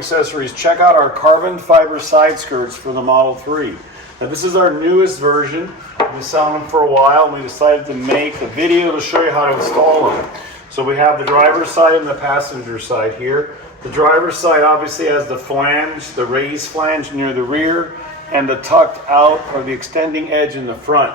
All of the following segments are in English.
accessories, check out our carbon fiber side skirts for the Model 3. Now this is our newest version. We've been selling them for a while, and we decided to make a video to show you how to install them. So we have the driver's side and the passenger side here. The driver's side obviously has the flange, the raised flange near the rear, and the tucked out or the extending edge in the front.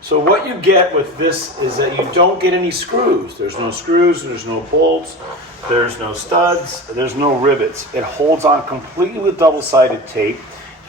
So what you get with this is that you don't get any screws. There's no screws, there's no bolts, there's no studs, there's no rivets. It holds on completely with double-sided tape.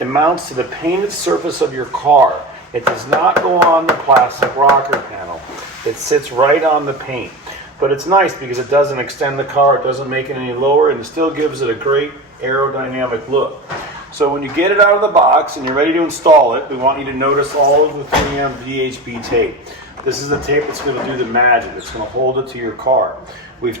It mounts to the painted surface of your car. It does not go on the plastic rocker panel. It sits right on the paint. But it's nice because it doesn't extend the car, it doesn't make it any lower, and it still gives it a great aerodynamic look. So when you get it out of the box and you're ready to install it, we want you to notice all of the 3M VHB tape. This is the tape that's going to do the magic. It's going to hold it to your car. We've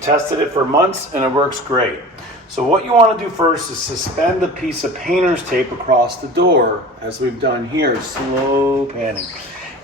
tested it for months and it works great. So what you want to do first is suspend a piece of painter's tape across the door, as we've done here, slow panning.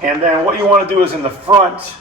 And then what you want to do is in the front,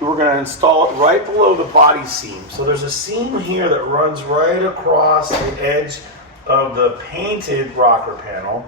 we're going to install it right below the body seam. So there's a seam here that runs right across the edge of the painted rocker panel,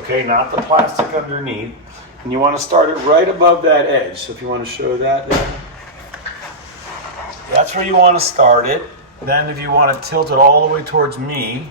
okay, not the plastic underneath. And you want to start it right above that edge. So if you want to show that there, that's where you want to start it. Then if you want to tilt it all the way towards me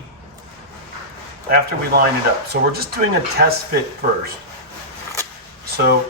after we line it up. So we're just doing a test fit first. So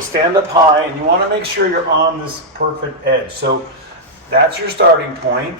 stand up high, and you want to make sure you're on this perfect edge. So that's your starting point.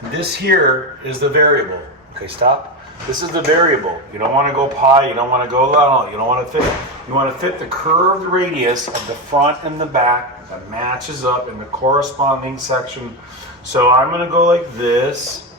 And this here is the variable. Okay, stop. This is the variable. You don't want to go up high, you don't want to go low, you don't want to fit. You want to fit the curved radius of the front and the back that matches up in the corresponding section. So I'm going to go like this.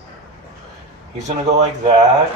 He's going to go like that.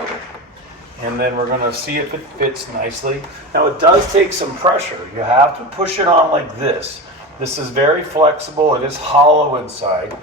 And then we're going to see if it fits nicely. Now it does take some pressure. You have to push it on like this. This is very flexible. It is hollow inside.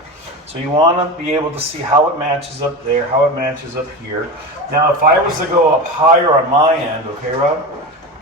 So you want to be able to see how it matches up there, how it matches up here. Now if I was to go up higher on my end, okay Rob,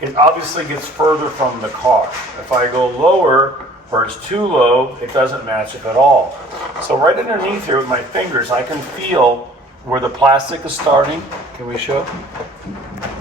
it obviously gets further from the car. If I go lower or it's too low, it doesn't match up at all. So right underneath here with my fingers, I can feel where the plastic is starting. Can we show?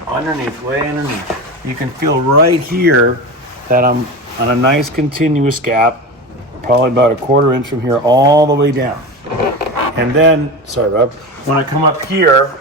Underneath, way underneath. You can feel right here that I'm on a nice continuous gap, probably about a 1/4 inch from here all the way down. And then, sorry Rob, when I come up here,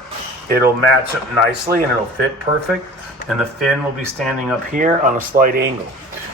it'll match up nicely and it'll fit perfect. And the fin will be standing up here on a slight angle.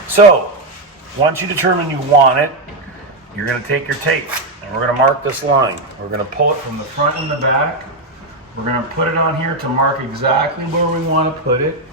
So, once you determine you want it, you're gonna take your tape and we're gonna mark this line. We're gonna pull it from the front and the back. We're gonna put it on here to mark exactly where we wanna put it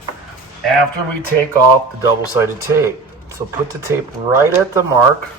after we take off the double-sided tape. So put the tape right at the mark,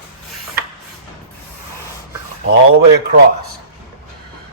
all the way across.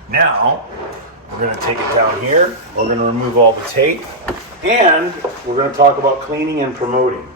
Now, we're gonna take it down here. We're gonna remove all the tape, and we're gonna talk about cleaning and promoting.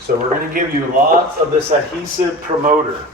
So we're gonna give you lots of this adhesive promoter.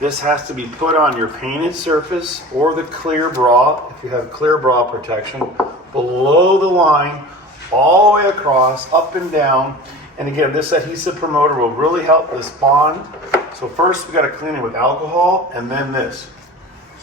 This has to be put on your painted surface or the clear bra, if you have clear bra protection, below the line, all the way across, up and down. And again, this adhesive promoter will really help this bond. So first we gotta clean it with alcohol and then this.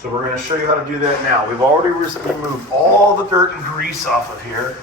So we're gonna show you how to do that now. We've already removed all the dirt and grease off of here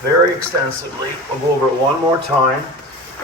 very extensively. We'll go over it one more time.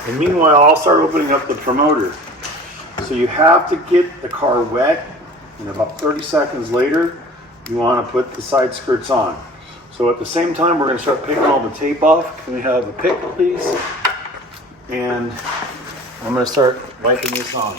And meanwhile, I'll start opening up the promoter. So you have to get the car wet, and about 30 seconds later, you want to put the side skirts on. So at the same time, we're going to start picking all the tape off. Can we have a pick, please? And I'm going to start wiping this on.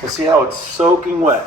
So see how it's soaking wet?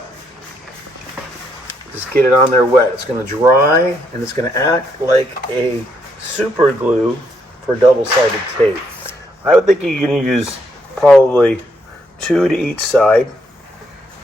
Just get it on there wet. It's going to dry, and it's going to act like a super glue for double-sided tape. I would think you're going to use probably 2 to each side,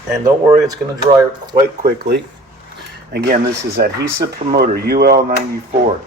and don't worry, it's going to dry quite quickly. Again, this is adhesive promoter UL94.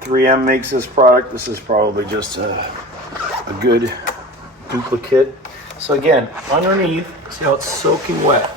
3M makes this product. This is probably just a good duplicate. So again, underneath, see how it's soaking wet.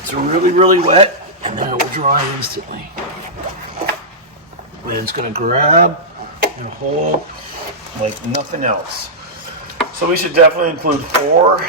It's really, really wet, and then it will dry instantly. And it's going to grab and hold like nothing else. So we should definitely include 4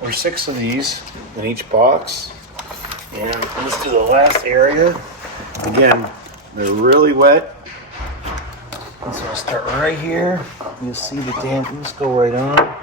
or 6 of these in each box. And let's do the last area. Again, they're really wet. And so I'll start right here. You'll see the dampness go right on.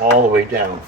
All the way down.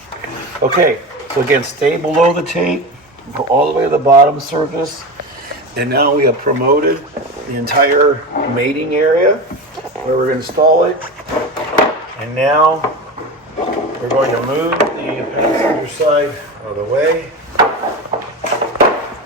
Okay, so again, stay below the tape, go all the way to the bottom surface. And now we have promoted the entire mating area where we're going to install it. And now we're going to move the passenger side out of the way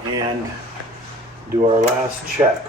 and do our last check.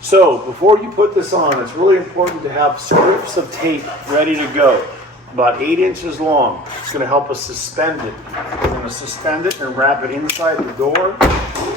So before you put this on, it's really important to have strips of tape ready to go, about 8 inches long. It's going to help us suspend it. We're going to suspend it and wrap it inside the door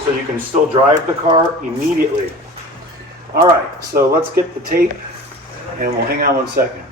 so you can still drive the car immediately. All right, so let's get the tape and we'll hang on 1 second.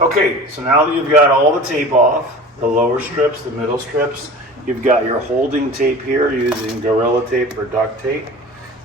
Okay, so now that you've got all the tape off, the lower strips, the middle strips, you've got your holding tape here using Gorilla Tape or duct tape.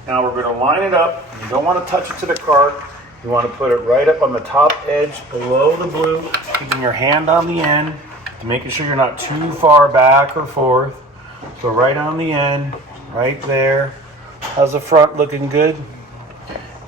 Now we're going to line it up. You don't want to touch it to the car. You want to put it right up on the top edge below the blue, keeping your hand on the end, making sure you're not too far back or forth. So right on the end, right there. How's the front looking good?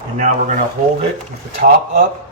And now we're going to hold it with the top up.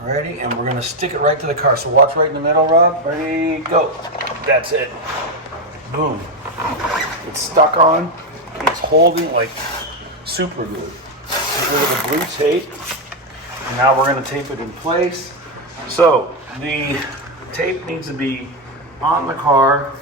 Ready? And we're going to stick it right to the car. So watch right in the middle, Rob. Ready, go. That's it. Boom. It's stuck on. It's holding like super good. Get rid of the blue tape. And now we're going to tape it in place. So the tape needs to be on the car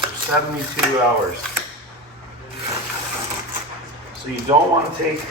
for 72 hours. So you don't want to take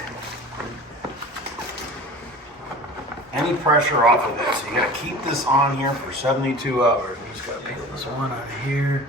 any pressure off of this. So you got to keep this on here for 72 hours. You just got to peel this one out of here.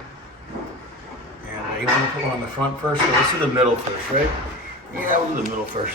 And you want to put one on the front first? So let's do the middle first, right? Yeah, we'll do the middle first.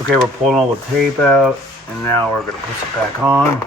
Okay, we're pulling all the tape out, and now we're going to push it back on.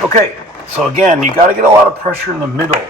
Okay, so again, you got to get a lot of pressure in the middle.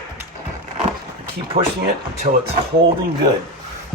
Keep pushing it until it's holding good.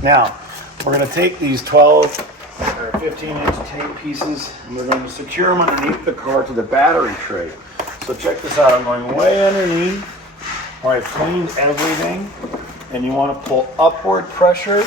Now, we're going to take these 12 or 15-inch tape pieces, and we're going to secure them underneath the car to the battery tray. So check this out. I'm going way underneath where I've cleaned everything, and you want to pull upward pressure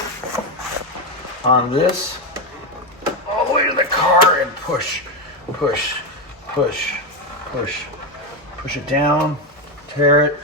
on this all the way to the car and push, push, push, push. Push it down, tear it.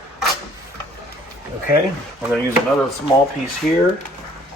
Okay, we're going to use another small piece here.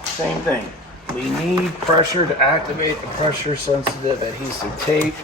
Same thing. We need pressure to activate the pressure-sensitive adhesive tape,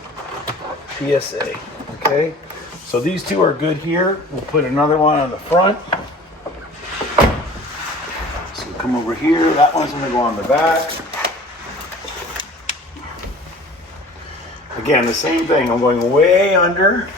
PSA. Okay, so these two are good here. We'll put another one on the front. So come over here. That one's going to go on the back. Again, the same thing. I'm going way under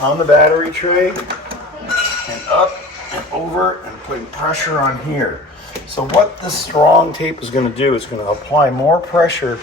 on the battery tray and up and over and putting pressure on here. So what this strong tape is going to do is going to apply more pressure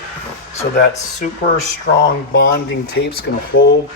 so that super strong bonding tape is going to hold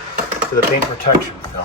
to the paint protection film.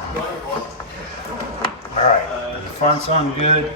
All right, the front's on good.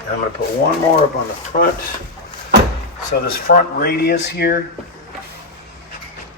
And I'm going to put one more up on the front. So this front radius here,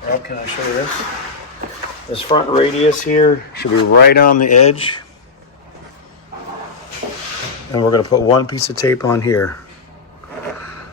Rob, can I show you this? This front radius here should be right on the edge. And we're going to put one piece of tape on here.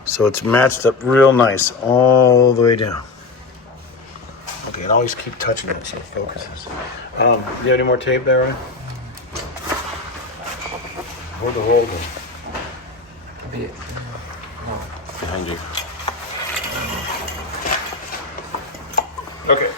So it's matched up real nice all the way down. Okay, and always keep touching it so it focuses. Do you have any more tape there, Ryan? Hold the holder. Behind you. Okay.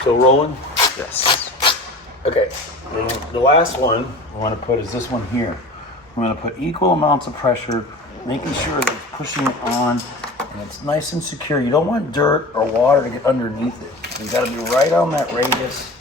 Still rolling? Yes. Okay. The last one I want to put is this one here. I'm going to put equal amounts of pressure, making sure that it's pushing it on and it's nice and secure. You don't want dirt or water to get underneath it. You got to be right on that radius,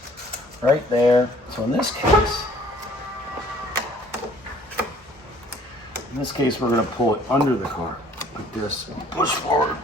right there. So in this case, we're going to pull it under the car like this and push forward.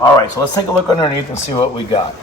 All right, so let's take a look underneath and see what we got.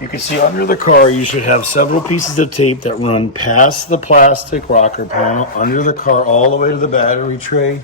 You can see under the car, you should have several pieces of tape that run past the plastic rocker panel, under the car, all the way to the battery tray.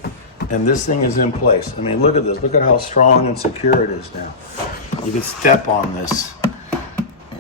and this thing is in place. I mean, look at this. Look at how strong and secure it is now. You can step on this.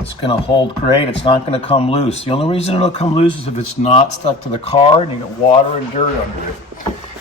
It's gonna hold great. It's not gonna come loose. The only reason it'll come loose is if it's not stuck to the car and you get water and dirt under it.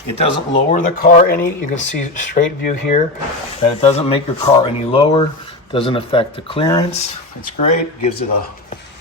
It doesn't lower the car any. You can see straight view here that it doesn't make your car any lower. Doesn't affect the clearance. It's great. Gives it a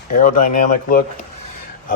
aerodynamic look.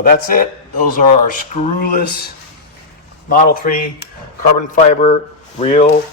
That's it. Those are our screwless Model 3 carbon fiber real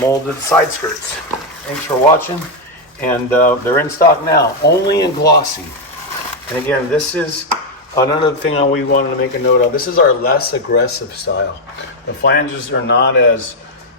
molded side skirts. Thanks for watching. And they're in stock now, only in glossy. And again, this is another thing we wanted to make a note of. This is our less aggressive style. The flanges are not as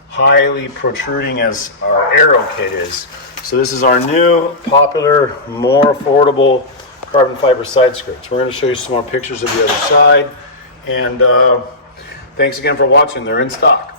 highly protruding as our Aero kit is. So this is our new, popular, more affordable carbon fiber side skirts. We're going to show you some more pictures of the other side. And thanks again for watching. They're in stock.